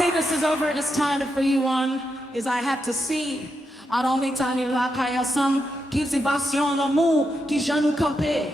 say this is over, it's time for you on, is I have to see. Alors retournen lakay ansanm, Kiltivasyon lanmou, qui j'en nous kanpe.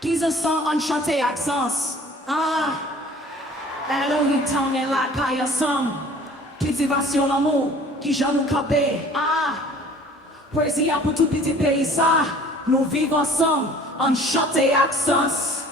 Qui ansanm chante ak sens. Alors retournen lakay ansanm, Kiltivasyon lanmou, qui j'en nous kanpe. Pwezi pour tout petit pays ça, nous vivons ensemble, en chante ak sens.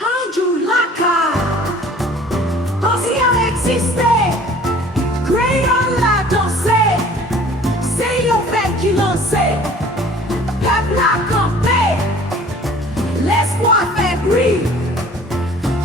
Anjou lakay, Pwezi egziste, Kreyòl la danse. C'est yon fait qui lance, peuple la kanpe, lespwa fait bruit.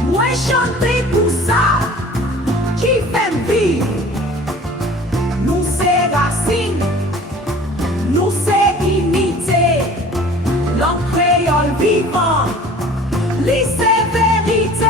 Mwen chante pour ça, qui fait vivre. Nous c'est rasin, nous c'est inite, langue Kreyòl vivan, li c'est verite.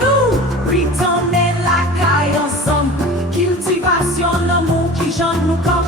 Nou retournen lakay ansanm, Kiltivasyon lanmou, qui j'en nous kanpe.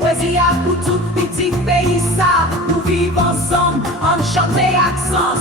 Pwezi pour tout pitit peyi ça, nous vivons ensemble, en chante ak sens.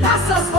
La sauce